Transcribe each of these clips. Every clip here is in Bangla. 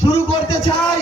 শুরু করতে চাই।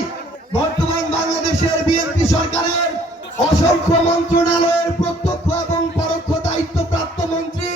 বর্তমান বাংলাদেশের বিএনপি সরকারের অসংখ্য মন্ত্রণালয়ের প্রত্যক্ষ এবং পরোক্ষ দায়িত্বপ্রাপ্ত মন্ত্রী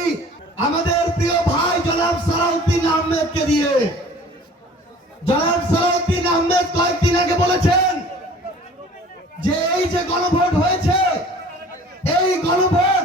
আমাদের প্রিয় ভাই জনাব সালাউদ্দিন আহমেদকে দিয়ে। জনাব সালাউদ্দিন আহমেদ কয়েকদিন আগে বলেছেন যে এই যে গণভোট হয়েছে, এই গণভোট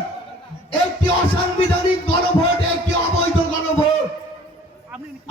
একটি অসাংবিধানিক গণভোট, একটি অবৈধ গণভোট।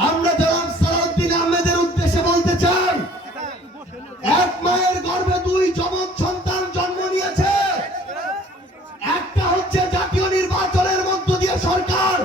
আমরা জনাব সালাউদ্দিন আহমেদের উদ্দেশ্যে বলতে চাই, এক মায়ের গর্ভে দুই যমজ সন্তান জন্ম নিয়েছে। একটা হচ্ছে জাতীয় নির্বাচনের মধ্য দিয়ে সরকার,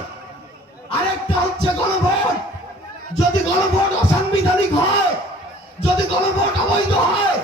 আরেকটা হচ্ছে গণভোট। যদি গণভোট অসাংবিধানিক হয়, যদি গণভোট অবৈধ হয়,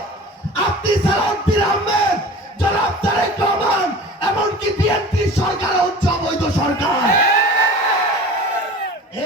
আপনি সালাউদ্দিন আহমেদ, জনাব তারেক রহমান, এমনকি বিএনপি সরকার হচ্ছে অবৈধ সরকার।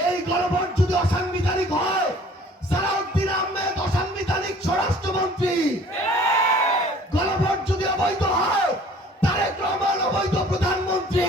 এই গণভোট যদি অসাংবিধানিক হয়, সালাউদ্দিন আহমেদ অসাংবিধানিক স্বরাষ্ট্রমন্ত্রী। গণভোট যদি অবৈধ হয়, তারেক রহমান অবৈধ প্রধানমন্ত্রী।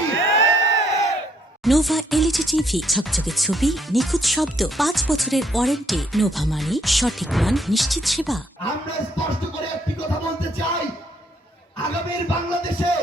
নোভা এলইডি টিভি, ঝকঝকে ছবি, নিখুঁত শব্দ, 5 বছরের ওয়ারেন্টি। নোভা মানে সঠিক মান, নিশ্চিত সেবা। আমরা স্পষ্ট করে একটি কথা বলতে চাই, আগামীর বাংলাদেশে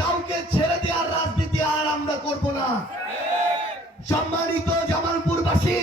কাউকে ছেড়ে দেওয়ার রাজনীতি আর আমরা করব না। সম্মানিত জামালপুরবাসী,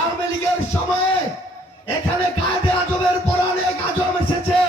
আওয়ামী লীগের সময়ে এখানে কায়েদে আজমের পর অনেক আজম এসেছে।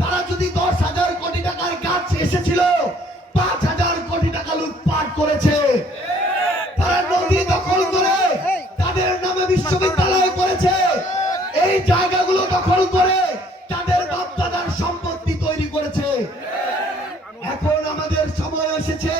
তারা যদি 10,000 কোটি টাকার কাজ এসেছিল, 5,000 কোটি টাকা লুটপাট করেছে। তারা নদী দখল করে তাদের নামে বিশ্ববিদ্যালয় করেছে। এই জায়গাগুলো দখল করে তাদের বাপ-দাদার সম্পত্তি তৈরি করেছে। এখন আমাদের সময় এসেছে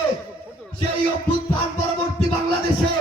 সেই অভ্যুত্থান পরবর্তী বাংলাদেশে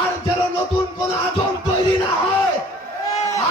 আর যেন নতুন কোন আজম তৈরি না হয়,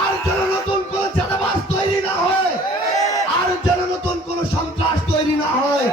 আর যেন নতুন কোন চাঁদাবাজ তৈরি না হয়, আর যেন নতুন কোন সন্ত্রাস তৈরি না হয়।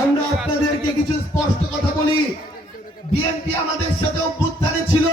আমরা আপনাদেরকে কিছু স্পষ্ট কথা বলি, বিএনপি আমাদের সাথে অভ্যুত্থানে ছিল,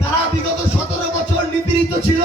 তারা বিগত 17 বছর নিপীড়িত ছিল।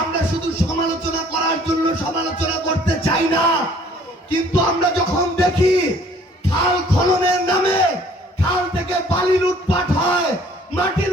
আমরা শুধু সমালোচনা করার জন্য সমালোচনা করতে চাই না, কিন্তু আমরা যখন দেখি খাল খননের নামে খাল থেকে বালি লুটপাট হয়, মাটি